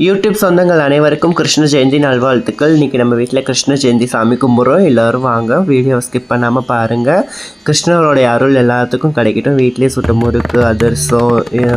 YouTube சொந்தங்கள் அனைவருக்கும் கிருஷ்ண ஜெயந்தி நல்வாழ்த்துக்கள். இன்றைக்கி நம்ம வீட்டில் கிருஷ்ண ஜெயந்தி சாமி கும்பிட்றோம். எல்லோரும் வாங்க, வீடியோவை ஸ்கிப் பண்ணாமல் பாருங்கள். கிருஷ்ணரோடைய அருள் எல்லாத்துக்கும் கிடைக்கட்டும். வீட்டிலே சுட்ட முறுக்கு, அதிரசம்,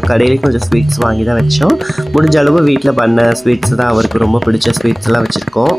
கடையிலே கொஞ்சம் ஸ்வீட்ஸ் வாங்கி தான் வச்சோம். முடிஞ்ச அளவு வீட்டில் பண்ண ஸ்வீட்ஸ் தான் அவருக்கு ரொம்ப பிடிச்ச ஸ்வீட்ஸ்லாம் வச்சுருக்கோம்.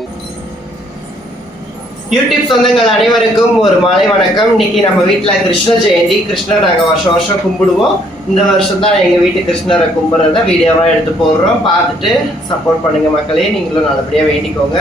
யூடியூப் சொந்தங்கள் அனைவருக்கும் ஒரு மாலை வணக்கம். இன்னைக்கு நம்ம வீட்டில் கிருஷ்ண ஜெயந்தி. கிருஷ்ணர் நாங்கள் வருஷம் வருஷம் கும்பிடுவோம். இந்த வருஷம் தான் எங்கள் வீட்டு கிருஷ்ணரை கும்பிட்றத வீடியோவாக எடுத்து போடுறோம். பார்த்துட்டு சப்போர்ட் பண்ணுங்க மக்களே. நீங்களும் நல்லபடியாக வேண்டிக்கோங்க.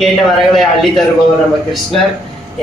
கேட்ட வரங்களை அள்ளி தருபவர் நம்ம கிருஷ்ணர்.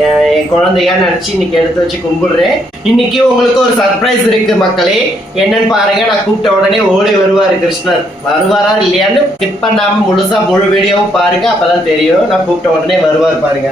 என் குழந்தையா நினச்சி இன்னைக்கு எடுத்து வச்சு கும்பிடுறேன். இன்னைக்கு உங்களுக்கு ஒரு சர்ப்ரைஸ் இருக்கு மக்களே. என்னன்னு பாருங்க. நான் கூப்பிட்ட உடனே ஓடி வருவாரு கிருஷ்ணர். வருவாரா இல்லையான்னு ஸ்கிப் பண்ணாம முழுசா முழு வீடியோவும் பாருங்க, அப்பதான் தெரியும். நான் கூப்பிட்ட உடனே வருவார் பாருங்க.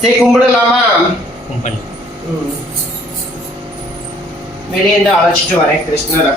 சரி, கும்பிடலாமா? வெளியே இருந்து அழைச்சிட்டு வரேன் கிருஷ்ணரை.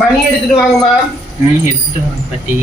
மணி எடுத்துட்டு வாங்கம்மா. எடுத்துட்டு வாங்க பாட்டி.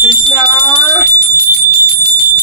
கிருஷ்ணா,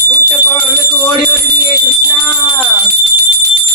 கூப்பிட்ட குழந்தைக்கு ஓடி வருவியே கிருஷ்ணா.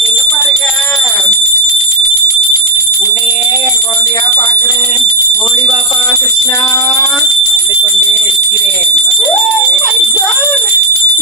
எங்க பாருங்க, உன்னையே என் குழந்தையா பாக்குறேன். ஓடி வாப்பா கிருஷ்ணா. வந்து கொண்டே இருக்கிறேன்.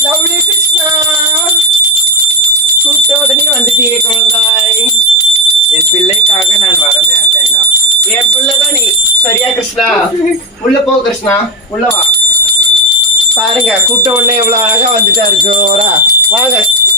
லவ்லி கிருஷ்ணா, கூப்பிட்ட உடனே வந்துட்டியே குழந்தாய். என் பிள்ளைக்காக நான் வரமாட்டேனா? என் பிள்ளைதான் நீ. சரியா கிருஷ்ணா? உள்ள போ கிருஷ்ணா, உள்ள வா. பாருங்க, கூப்பிட்ட உடனே எவ்வளவு அழகா வந்துட்டாரு ஜோரா. வாங்க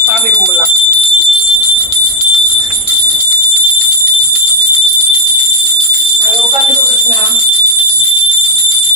சாமி கும்பிடலாம். உட்காந்துக்கோ கிருஷ்ணா.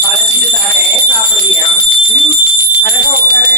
அழைச்சிட்டு தரேன், சாப்பிடுவியா? அழகா உட்காரு.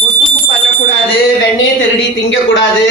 குத்தும்பு பண்ணக்கூடாது, வெண்ணெயை திருடி திங்க கூடாது.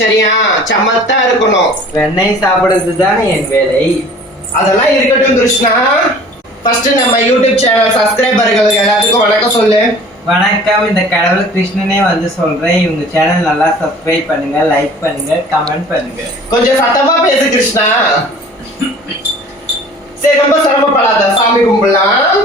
சரியா? சமத்தா இருக்கணும். வெண்ணெய் சாப்பிடுறது தானே என் வேலை. அதெல்லாம் இருக்கட்டும் கிருஷ்ணா. ஃபர்ஸ்ட் நம்ம யூடியூப் சேனல் சப்ஸ்கிரைபர்கள் எல்லாத்துக்கும் வணக்கம் சொல்லு. வணக்கம். இந்த கடவுள் கிருஷ்ணனே வந்து சொல்றேன். இவங்க சேனல் நல்லா சப்ஸ்கிரைப் பண்ணுங்க, லைக் பண்ணுங்க, கமெண்ட் பண்ணுங்க. கொஞ்சம் சத்தமா பேசு கிருஷ்ணா. சரி, ரொம்ப சிரமப்படாத, சாமி கும்பிடலாம்.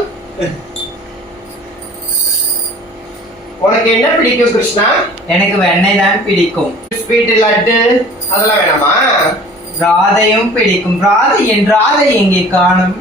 உனக்கு என்ன பிடிக்கும் கிருஷ்ணா? எனக்கு வெண்ணெய் தான் பிடிக்கும். ஸ்வீட், லட்டு அதெல்லாம் வேணாமா? ராதையும் பிடிக்கும். ராதை எங்கே காணும்?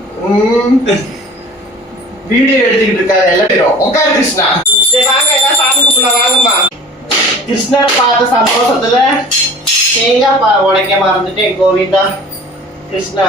வீடியோ எடுத்துக்கிட்டு இருக்காரு எல்லா பேரும். உட்காரு கிருஷ்ணா. சரி வாங்க, எல்லாம் சாமி கும்பிடலாம். வாங்கம்மா. கிருஷ்ணர் பார்த்த சந்தோஷத்துல தேங்காய் உடைக்க மறந்துட்டேன். கோவிந்தா கிருஷ்ணா.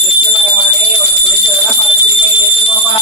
கிருஷ்ண பகவானே, உனக்கு பிடிச்சதெல்லாம் படைச்சிருக்கேன், ஏற்றுக்கோப்பா.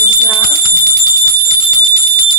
கிருஷ்ணா,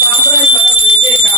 சாம்பிராணி மரம் பிடிச்சிருக்கா?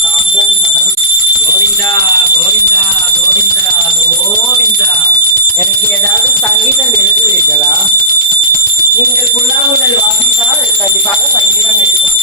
சாம்பிராணி மரம். கோவிந்தா கோவிந்தா கோவிந்தா கோவிந்தா. எனக்கு ஏதாவது சங்கீதம் எழுதுவீர்களா? நீங்கள் புல்லாங்குழல் வாசித்தால் கண்டிப்பாக சங்கீதம் இருக்கும்.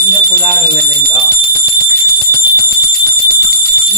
இந்த புல்லாங்குழலைங்களா?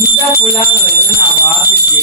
இந்த புல்லாங்குழல் நான் வாசிச்சு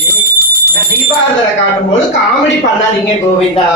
நான் தீபாவளி காட்டும் போது காமெடி பண்ணாதீங்க கோவிந்தா.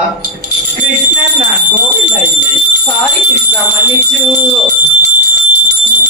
கிருஷ்ணன், நான் கோவிந்தா இல்லை. சாரி கிருஷ்ணா, மன்னிச்சு.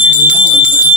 எல்லாம் ஒண்ணுதான்.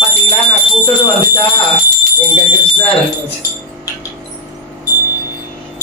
பாத்தீங்களா, நான் கூப்பிட்டது வந்துட்டா எங்க கிருஷ்ணர்.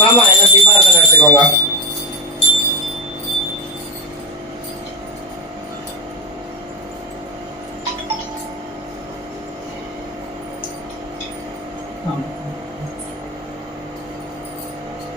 ஆமா, எல்லாம் தீபாவளி எடுத்துக்கோங்க.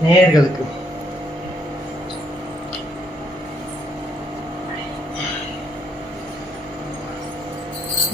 நேயர்களுக்கு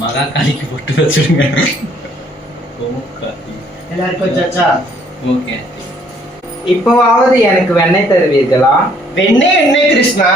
மகா காளிக்கு போட்டு வச்சிருங்க. எல்லாருக்கும் வச்சாச்சா? ஓகே. இப்போவாவது எனக்கு வெண்ணெய் தருவீர்களா? வெண்ணெய் கிருஷ்ணா,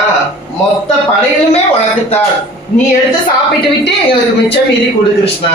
மொத்த படையிலுமே உனக்குத்தான். நீ எடுத்து சாப்பிட்டு விட்டு எங்களுக்கு மிச்சம் மீதி கொடு கிருஷ்ணா.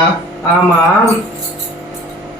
ஆமா,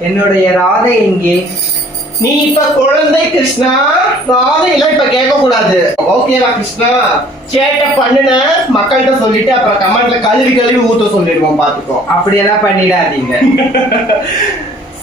என்னுடைய ராதை எங்கே? நீ இப்ப குழந்தை கிருஷ்ணா, ராதையெல்லாம் இப்ப கேட்க கூடாது. ஓகேவா கிருஷ்ணா? சேட்டை பண்ணுன மக்கள்கிட்ட சொல்லிட்டு அப்புறம் கமெண்ட்ல கழுவி ஊத்த சொல்லிடுவோம், பாத்துக்கோ. அப்படியெல்லாம் பண்ணிடாதீங்க.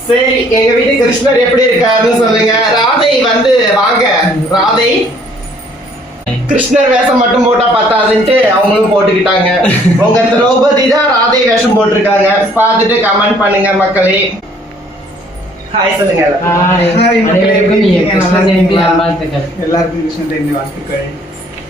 சரி, எங்க வீட்டு கிருஷ்ணர் எப்படி இருக்காருன்னு சொல்லுங்க. ராதை வந்து வாங்க. ராதை கிருஷ்ணர் வேஷம் மட்டும் போட்டா பத்தாதுன்ட்டு அவங்களும் போட்டுக்கிட்டாங்க. உங்க திரௌபதி தான் ராதை வேஷம் போட்டிருக்காங்க. பார்த்துட்டு கமெண்ட் பண்ணுங்க மக்களே. ஹாய் சொல்லுங்க. எல்லாருக்கும் கிருஷ்ண ஜெயந்தி வாழ்த்துக்கள்.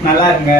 நல்லா இருங்க,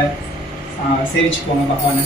சேவிச்சு போங்க பகவான.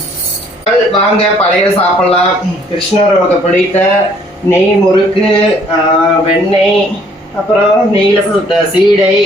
வாங்க பழைய சாப்பிடலாம். கிருஷ்ணரோட பிடித்த நெய் முறுக்கு, வெண்ணெய், அப்புறம் நெய்ல சுட்ட சீடை,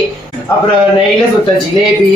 அப்புறம் நெய்ல சுட்ட ஜிலேபி,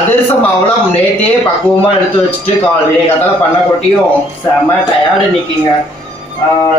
அதிரசம் அவ்வளோ நேத்தே பக்குவமா எடுத்து வச்சுட்டு காலையில கத்தால பண்ண கொட்டியும் செம்ம டயர்டு நிற்கிங்க.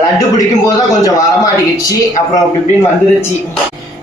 லட்டு பிடிக்கும் போது தான் கொஞ்சம் வரமாட்டேங்கிடுச்சு, அப்புறம் அப்படி இப்படின்னு வந்துருச்சு.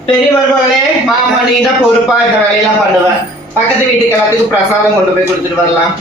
பெரிய மருமகளே, மாமா நீ தான் பொறுப்பா இந்த வேலையெல்லாம் பண்ணுவேன். பக்கத்து வீட்டுக்கு எல்லாத்துக்கும் பிரசாதம் கொண்டு போய் கொடுத்துட்டு வரலாம்.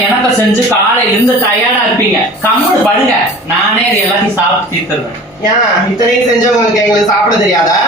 எனக்கு செஞ்சு காலையில இருந்து டயர்டா இருப்பீங்க, கம்முன்னு படுங்க, நானே இது எல்லாத்தையும் சாப்பிட்டு தீர்த்துருவேன். ஏன் இத்தனையும் செஞ்சவங்களுக்கு எங்களுக்கு சாப்பிட தெரியாதா?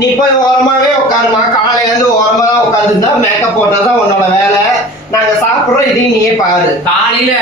நீ போய் ஓரமாவே உட்காருமா. காலையில இருந்து ஓரமா தான் உட்காந்துருந்தா மேக்கப் போட்டதான் உன்னோட வேலை. நாங்க சாப்பிடுறோம், இதையும் நீயே பாரு. காலையில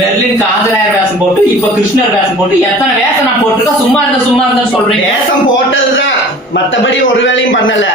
மெர்லின் காஞ்சனாயர் வேஷம் போட்டு இப்ப கிருஷ்ணர் வேஷம் போட்டு எத்தனை வேஷம் நான் போட்டிருக்கேன். சும்மா இருந்தா சொல்றேன். வேஷம் போட்டதுதான், மத்தபடி ஒரு வேலையும் பண்ணல.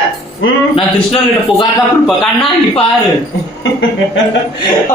நான் கிருஷ்ணர் கிட்ட புகார் தான் கொடுப்பேன். கண்ணாடி பாரு.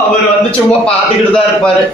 அவர் வந்து சும்மா பாத்துக்கிட்டு தான் இருப்பாரு.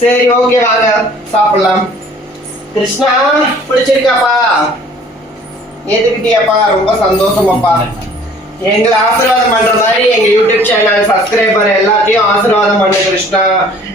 சரி ஓகே, வாங்க சாப்பிடலாம். கிருஷ்ணா பிடிச்சிருக்காப்பா? ஏத்துக்கிட்டியாப்பா? ரொம்ப சந்தோஷமாப்பா. எங்களை ஆசீர்வாதம் பண்ற மாதிரி எங்க யூடியூப் சேனல் சப்ஸ்கிரைபர் எல்லாத்தையும் ஆசீர்வாதம் பண்ணு கிருஷ்ணா.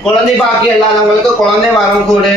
குழந்தை பாக்கியம் இல்லாதவங்களுக்கு குழந்தை வரம் கொடு,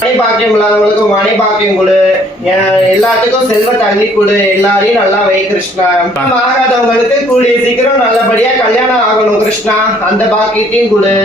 மணி பாக்கியம் இல்லாதவங்களுக்கு மணி பாக்கியம் கொடு, எல்லாத்துக்கும் செல்வ தள்ளி கொடு, எல்லாரையும் நல்லா வை கிருஷ்ணா. ஆகாதவங்களுக்கு கூடிய சீக்கிரம் நல்லபடியா கல்யாணம் ஆகணும் கிருஷ்ணா, அந்த பாக்கியத்தையும் கொடு.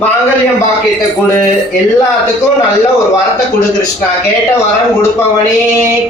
மாங்கல்யம் பாக்கியத்தை கொடு, எல்லாத்துக்கும் நல்ல ஒரு வரத்தை கொடு கிருஷ்ணா. கேட்ட வரம் கொடுப்பவனே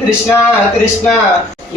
கிருஷ்ணா. கிருஷ்ணா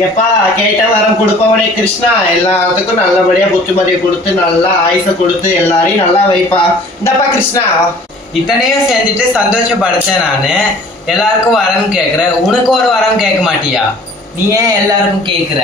எப்பா கேட்ட வரம் கொடுப்பவனே கிருஷ்ணா, எல்லாத்துக்கும் நல்லபடியா புத்திமதியை கொடுத்து நல்லா ஆயுச கொடுத்து எல்லாரையும் நல்லா வைப்பா. இந்தப்பா கிருஷ்ணா. இத்தனையும் செஞ்சுட்டு சந்தோஷப்படுத்தேன் நானு. எல்லாருக்கும் வரம் கேக்குற, உனக்கு ஒரு வரம் கேட்க மாட்டியா? நீ ஏன் எல்லாருக்கும் கேக்குற?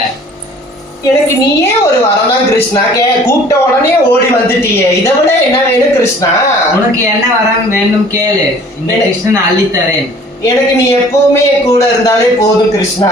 எனக்கு நீயே ஒரு வரம் தான் கிருஷ்ணா. கூப்பிட்ட உடனே ஓடி வந்துட்டியே, இதை விட என்ன வேணும் கிருஷ்ணா? உனக்கு என்ன வரம் வேண்டும் கேளு, இந்த கிருஷ்ணன் அள்ளி தரேன். எனக்கு நீ எப்பவுமே கூட இருந்தாலே போதும் கிருஷ்ணா,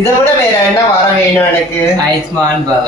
இதை விட வேற என்ன வரம் வேணும் எனக்கு? ஆயுஷ்மான் பவ.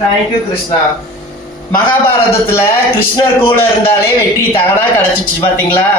தேங்க்யூ கிருஷ்ணா. மகாபாரதத்துல கிருஷ்ணர் கூட இருந்தாலே வெற்றி தானா கிடைச்சிச்சு பாத்தீங்களா?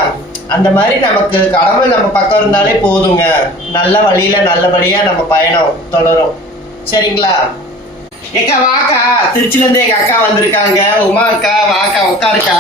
அந்த மாதிரி நமக்கு கடவுள் நம்ம பக்கம் இருந்தாலே போதுங்க, நல்ல வழியில நல்லபடியா நம்ம பயணம் தொடரும். சரிங்களா? ஏக்கா வாக்கா, திருச்சில இருந்து எங்க அக்கா வந்திருக்காங்க. உமா அக்கா வாக்கா, உட்காருக்கா.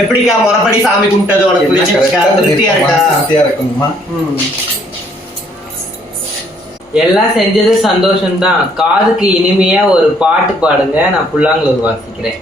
எப்படிக்கா முறைப்படி சாமி கும்பிட்டது உனக்கு பிடிச்சிருக்கா? திருப்தியா இருக்கா? திருப்தியா இருக்குமா? எல்லாம் செஞ்சது சந்தோஷம்தான். காதுக்கு இனிமையா ஒரு பாட்டு பாடுங்க, நான் புல்லாங்குழல் வாசிக்கிறேன்.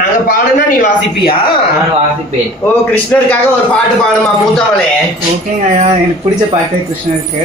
நாங்க பாடுனா நீ வாசிப்பியா? நான் வாசிப்பேன். ஓ, கிருஷ்ணருக்காக ஒரு பாட்டு பாடுமா மூத்தவளே? ஓகேங்க ஐயா, எனக்கு பிடிச்ச பாட்டு கிருஷ்ணருக்கு.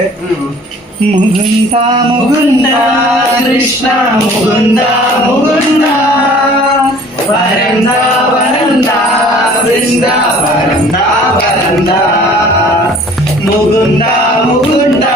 முகுந்தா முகுந்தா கிருஷ்ணா முகுந்தா முகுந்தா வரந்தா வரந்தா பிருந்தா வரந்தா வரந்தா முகுந்தா முகுந்தா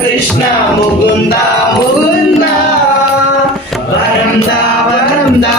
கிருஷ்ணா முகுந்தா முகுந்தா வரந்தா வரந்தா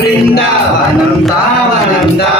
பிருந்தா வரந்தா வரந்தா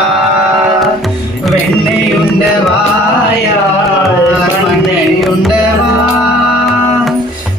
வெண்ணையுண்ட வாயாள் மண்ணையுண்டவா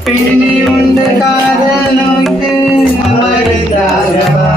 பெண்ணையுண்ட காதலுக்கு மருந்தாகவா.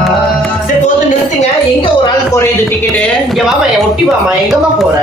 சரி போது நிறுத்துங்க. எங்க ஒரு ஆள் குறையுது டிக்கெட்டு? இங்க வாமா, என் ஒட்டி வாமா. எங்கம்மா போற?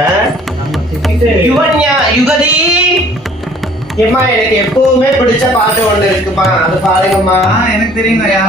யுவன்யா யுகதி. ஏம்மா எனக்கு எப்பவுமே பிடிச்ச பாட்டு ஒண்ணு இருக்குமா, அது பாருங்கம்மா. எனக்கு தெரியுங்க ஐயா.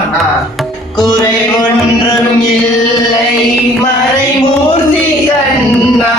குறை ஒன்றும் இல்லை மறைமூர்த்தி கண்ணா,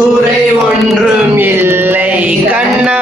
குறை ஒன்றும் இல்லை கண்ணா,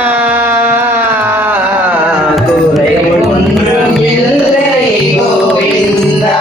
குறை ஒன்றும் இல்லை கோவிந்தா,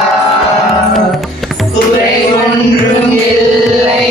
குறை ஒன்றும் இல்லை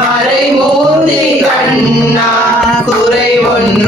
மறைமூர்த்தி கண்ணா, குறை ஒன்றும்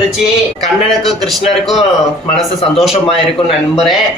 வந்துருச்சு. கண்ணனுக்கும் கிருஷ்ணருக்கும் மனசு சந்தோஷமா இருக்கும் நம்புறேன்.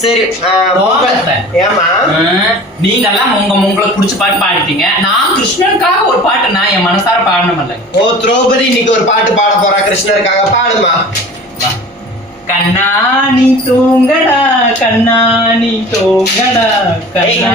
சரி ஏமா நீங்க எல்லாம் உங்களை புடிச்ச பாட்டு பாடிட்டீங்க. நான் கிருஷ்ணனுக்காக ஒரு பாட்டு நான் என் மனசார பாடணும் இல்ல. ஓ திரௌபதி இன்னைக்கு ஒரு பாட்டு பாட போறா கிருஷ்ணருக்காக, பாடுமா. கண்ணாணி தூங்கடா கண்ணாணி தூங்கடா கண்ணா.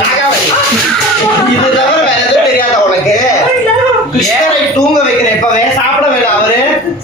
இது தவிர வேற எதுவும் தெரியாத உனக்கு? கிருஷ்ணரை தூங்க வைக்கிறேன் இப்பவே. சாப்பிட வேணாம், அவரு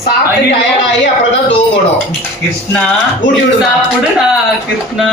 சாப்பிட்டு டயர்ட் ஆகி அப்புறம் தான் தூங்கணும். கிருஷ்ணா ஊட்டி விடுமா. சாப்பிடுடா கிருஷ்ணா.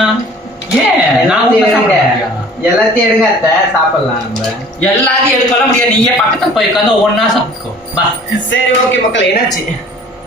ஏன் நான் உங்க சாப்பிடுறியா? எல்லாத்தையும் எடுங்க அத்தை, சாப்பிடலாம் நம்ம. எல்லாத்தையும் எடுக்கலாம் முடியாது. நீயே பக்கத்துல போய் உட்காந்து ஒன்னா சாப்பிட்டுக்கோ. வா. சரி ஓகே மக்கள், என்னாச்சு?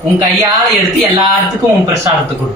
உன் கையால எடுத்து எல்லாத்துக்கும் உன் பிரசாதத்தை கொடு.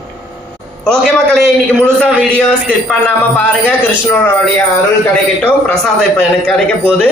ஓகே மக்களே, இன்னைக்கு முழுசா வீடியோ ஸ்கிப் பண்ணாம பாருங்க. கிருஷ்ணனுடைய அருள் கிடைக்கட்டும். பிரசாதம் இப்ப எனக்கு கிடைக்க போகுது.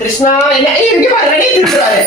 கிருஷ்ணா என்ன இங்க பாரு, நீ திட்டுறாரு.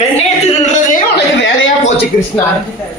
வெண்ணெய் திருடுறதே உனக்கு வேலையா போச்சு கிருஷ்ணா.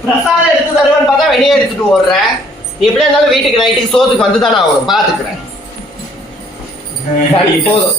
பிரசாதம் எடுத்து தருவான்னு பார்த்தா வெண்ணெய் எடுத்துட்டு ஓடுற. நீ எப்படியா இருந்தாலும் வீட்டுக்கு நைட்டுக்கு சோத்துக்கு வந்துதானே ஆகணும், பாத்துக்கிறேன். போதும்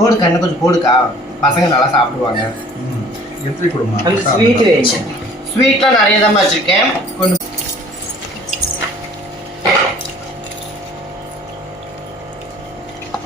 போடு, கண்ணு கொஞ்சம் போடுக்கா, பசங்க நல்லா சாப்பிடுவாங்க. எத்தனை கொடுமா? ஸ்வீட் வைங்க. ஸ்வீட்லாம் நிறைய தான் வச்சிருக்கேன்.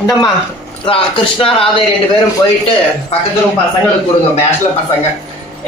இந்தம்மா கிருஷ்ணா ராதை 2 பேரும் போயிட்டு பக்கத்துல பசங்களுக்கு கொடுங்க. பேச்சுலர் பசங்க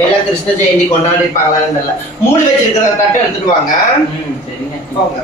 எல்லாம் கிருஷ்ண ஜெயந்தி கொண்டாடி இருப்பாங்களான்னு தெரியல. மூடி வச்சிருக்கிற தட்டை எடுத்துட்டு வாங்க. சரிங்க போங்க.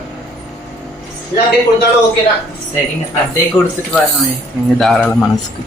இது அப்படியே கொடுத்தாலும் ஓகே தான். சரிங்க, அப்படியே கொடுத்துட்டு பாருங்க. நீங்க தாராள மனசுக்கு